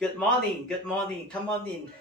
Good morning, good morning. Come on in.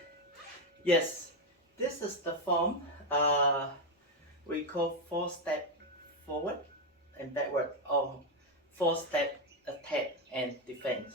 Yes, this is the form we call four-step forward and backward, or four-step attack and defense.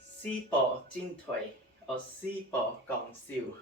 四步进退 or 四步攻守.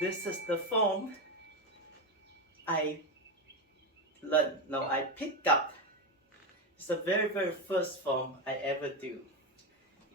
This is the form I learned, no, I picked up. It's the very first form I ever do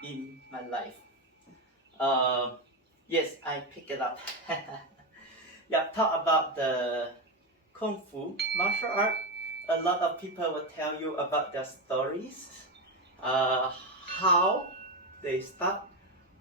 in my life. Yes, I pick it up. Yeah, talk about the Kung Fu martial art. A lot of people will tell you about their stories, how they start,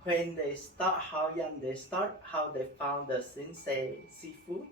when they start, how young they start, how they found the sensei Sifu.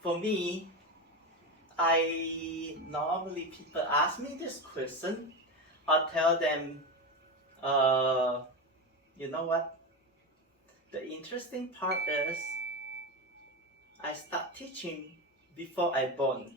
For me, normally people ask me this question, I'll tell them, you know what? The interesting part is I start teaching before I born.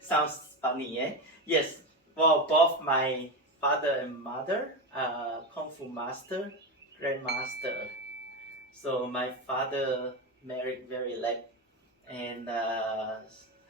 Sounds funny, eh? Yes, well, both my father and mother are Kung Fu master, grandmaster. So my father married very late and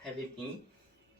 having me.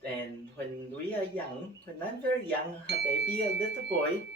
And when we are young, when I'm very young, a baby, a little boy,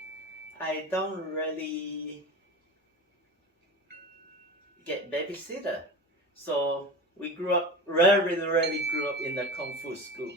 I don't really get babysitter. So we grew up, really grew up in the Kung Fu school.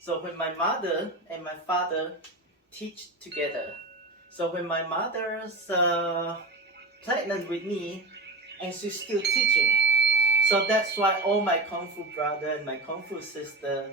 So when my mother and my father teach together. So when my mother's pregnant with me and she's still teaching. So that's why all my Kung Fu brother and my Kung Fu sister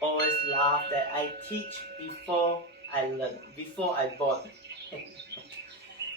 always laugh that I teach before I learn, before I born.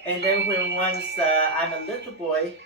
And then when once I'm a little boy,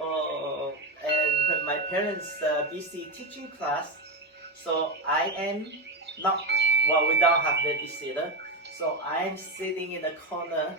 and when my parents busy teaching class, so I am not, well, we don't have babysitter, so I'm sitting in the corner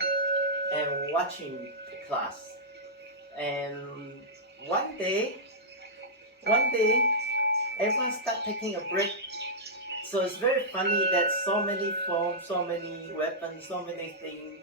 and watching the class. And one day, everyone start taking a break. So it's very funny that so many forms, so many weapons, so many things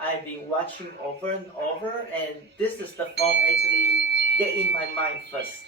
I've been watching over and over, and this is the form actually get in my mind first.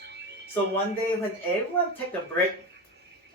So one day when everyone take a break,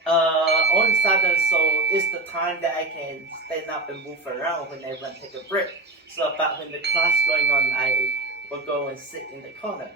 all of a sudden, so it's the time that I can stand up and move around when everyone take a break. So but when the class going on, I will go and sit in the corner.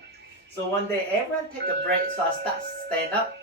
So one day everyone take a break, so I start stand up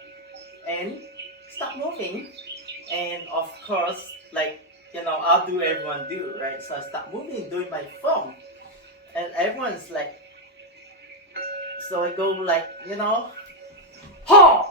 and start moving. And of course, like, I'll do everyone do, right? So I start moving, doing my form. And everyone's like, so I go like, ha!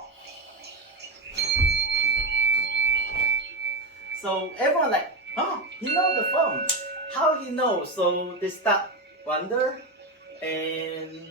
So everyone like, huh, he know the form. How he know? So they start wonder, and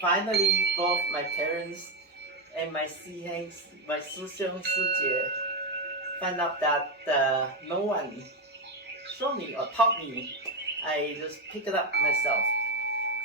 finally both my parents and my sihangs, my 师兄师姐 found out that no one showed me or taught me. I just pick it up myself.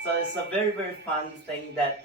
So it's a very fun thing that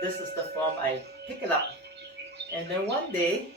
this is the form I pick it up. And then one day,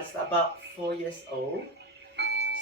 it's about 4 years old.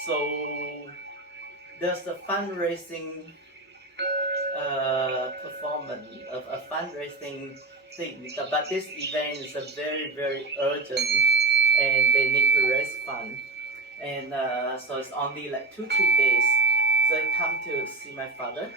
So there's a fundraising performance, of a fundraising thing. But this event is a very urgent, and they need to raise fund. And so it's only like 2-3 days. So I come to see my father,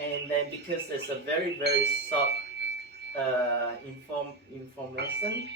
and then because it's a very short information,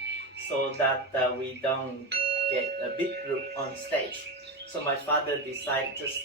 so that we don't get a big group on stage. So my father decided just,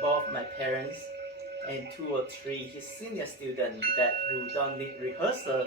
both my parents and 2 or 3 his senior students that who don't need rehearsal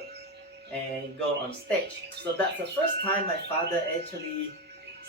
and go on stage. So that's the first time my father actually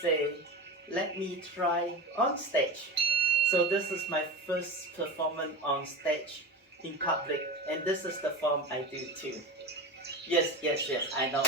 say, let me try on stage. So this is my first performance on stage in public, and this is the form I do too. Yes, I know.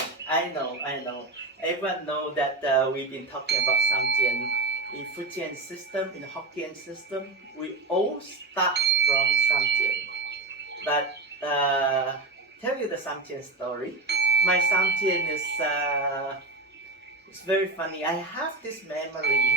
Everyone know that we've been talking about Samjian. In Fujian system, in Hokkien system, we all start from Samjian. But tell you the Samjian story. My Samjian is It's very funny. I have this memory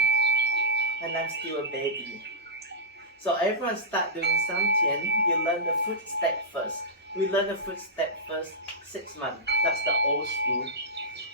when I'm still a baby. So everyone start doing Samtian, you learn the footstep first. We learn the footstep first 6 months. That's the old school.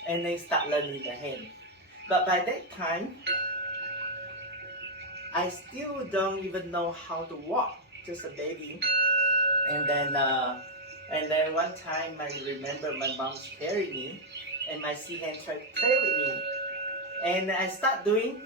And then start learning the hand. But by that time, I still don't even know how to walk, just a baby. And then one time I remember my mom's carrying me, and my sea hen tried to play with me, and I start doing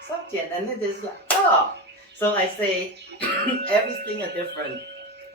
something, and then it's like oh. So I say everything is different.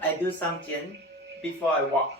I do something before I walk,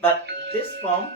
but this form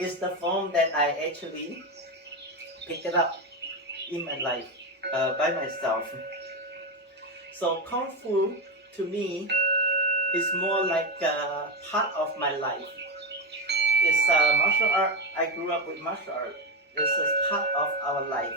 is the form that I actually picked it up in my life by myself. So Kung Fu to me is more like a part of my life. It's a martial art. I grew up with martial art. This is part of our life.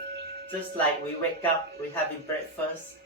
Just like we wake up, we having breakfast,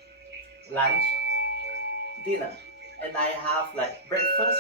lunch, dinner. And I have like breakfast,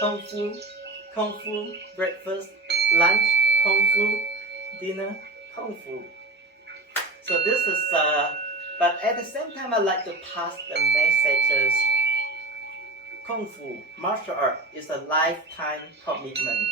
Kung Fu, breakfast, lunch, Kung Fu, dinner, Kung Fu. So this is, but at the same time I like to pass the messages. Kung Fu, martial art, is a lifetime commitment.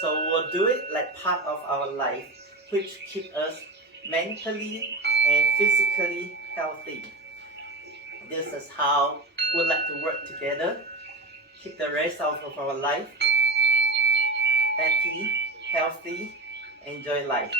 So we'll do it like part of our life, which keep us mentally and physically healthy. This is how we like to work together, keep the rest of our life happy, healthy, enjoy life.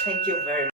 Thank you very much.